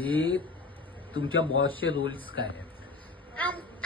की तुमच्या बॉसचे रूल्स काय आहेत?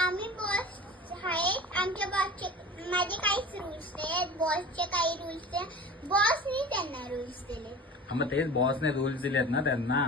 आम्ही बॉस आहेत. आमच्या बॉसचे माझे काहीच रूल्स नाही. बॉसचे काही रूल्स नाही. बॉसनी त्यांना रूल्स दिले. मग तेच बॉसने रूल्स दिलेत ना त्यांना.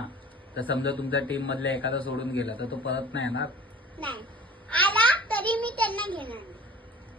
तर समजा तुमच्या टीम मधल्या एखादा सोडून गेला तर तो परत नाही येणार. नाही आला तरी मी त्यांना घेणार नाही.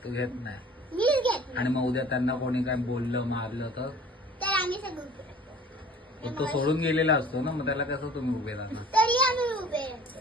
तो घेत नाही. मीच घेत नाही. आणि मग उद्या त्यांना कोणी काय बोललं मारलं तर आम्ही सगळं उभे राहतो. तो सोडून गेलेला असतो ना, मग त्याला कसं तुम्ही उभे राहणार? तरी आम्ही उभे राहतो.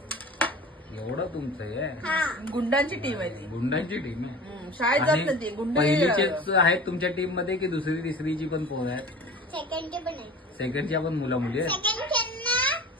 एवढं तुमचं आहे. हा गुंडांची टीम आहे ती. गुंडांची टीम आहे. शाळेत जात नाही ती. गुंड पहिलीचेच आहेत तुमच्या टीम मध्ये की दुसरी तिसरीची पण पोरं आहेत? सेकंडचे पण आहेत. सेकंडच्या पण मुला मुली आहेत?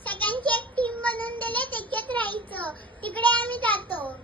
सेकंडची एक टीम बनवून दिले. त्याच्यात राहायचं. तिकडे आम्ही जातो.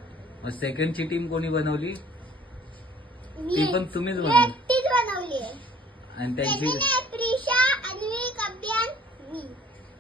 मग सेकंडची टीम कोणी बनवली? मी ती पण तुम्हीच बनवली? एकटीच बनवली आहे. आणि त्यांची प्रिशा, अन्विक, अभियान, मी.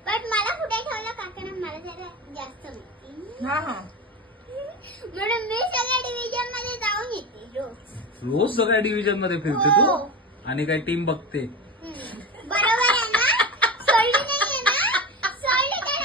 बट मला कुठे ठेवलं काकांना मला जरा जास्त माहिती. हा हा म्हणून मी सगळ्या डिव्हिजन मध्ये जाऊन येते रोज. रोज सगळ्या डिव्हिजन मध्ये फिरते हो. तू? आणि काय टीम बघते? बरोबर आहे ना? सोडली नाहीये ना? सोडली तर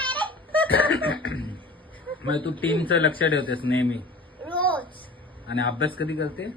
direct मग तू टीमचं लक्ष ठेवतेस नेहमी. रोज आणि अभ्यास कधी करते?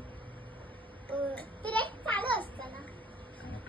पिरियड चालू असतं ना.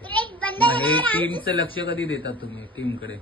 पिरियड बंद मग हे झाल्यावर टीमचं लक्ष कधी देतात तुम्ही टीमकडे?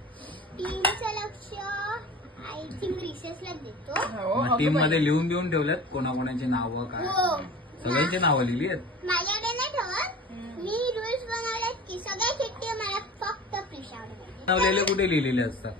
टीमचं लक्ष आय थिंक रिसेसला देतो. हो, मग टीम मध्ये लिहून देऊन ठेवल्यात कोणाकोणाची नावं काय? हो. सगळ्यांची नावं लिहिली आहेत? माझ्याकडे नाही ठेवत. मी रूल्स बनवलेत की सगळ्या चिठ्ठी मला फक्त प्रिशावर पाहिजे. बनवलेले कुठे लिहिलेले असतात?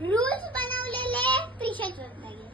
रूल्स बनवलेले प्रिशावर पाहिजे.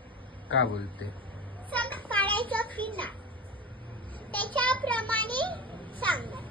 का बोलते? सग काढायचं की ना त्याच्याप्रमाणे सांगणार.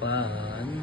पण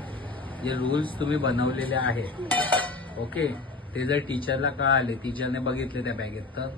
जे रूल्स तुम्ही बनवलेले आहेत, ओके, ते जर टीचरला कळाले, टीचरने बघितले त्या बॅगेत तर?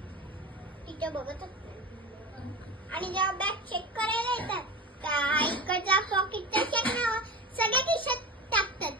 तिथे बघतच नाही. आणि जेव्हा बॅग चेक करायला येतात का इकडचा पॉकेटचा चेक ना सगळ्या खिशात टाकतात,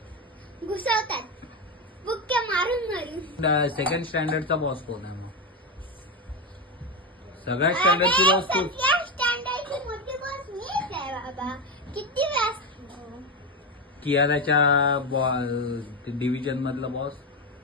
घुसवतात बुक्के मारून मारून. सेकंड स्टँडर्डचा बॉस कोण आहे मग? सगळ्या स्टँडर्डची बॉस तू? सगळ्या स्टँडर्डची मोठी बॉस मीच आहे बाबा. किती वेळा कियाराच्या डिव्हिजन मधला बॉस?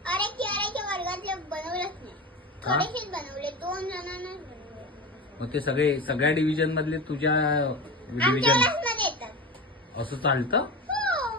अरे कियाराच्या वर्गातले बनवलंच नाही. का? थोडेसेच बनवले. 2 जणांनाच बनवले. मग ते सगळ्या डिव्हिजन मधले तुझ्या आमच्या डिव्हिजन क्लासमध्ये येतात. असं चालतं? हो.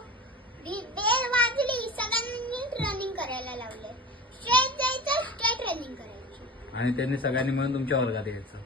बेल वाजली सगळ्यांनी रनिंग करायला लावले. स्ट्रेट जायचं, स्ट्रेट रनिंग करायची. आणि त्यांनी सगळ्यांनी मिळून तुमच्या वर्गात यायचं.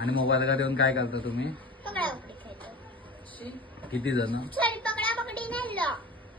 आणि मग वर्गात येऊन काय करता तुम्ही? पकडापकडी खेळतो. किती जण? सॉरी पकडापकडी नाही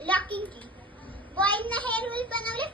लॉकिंग की. बॉईजने हे रूल बनवले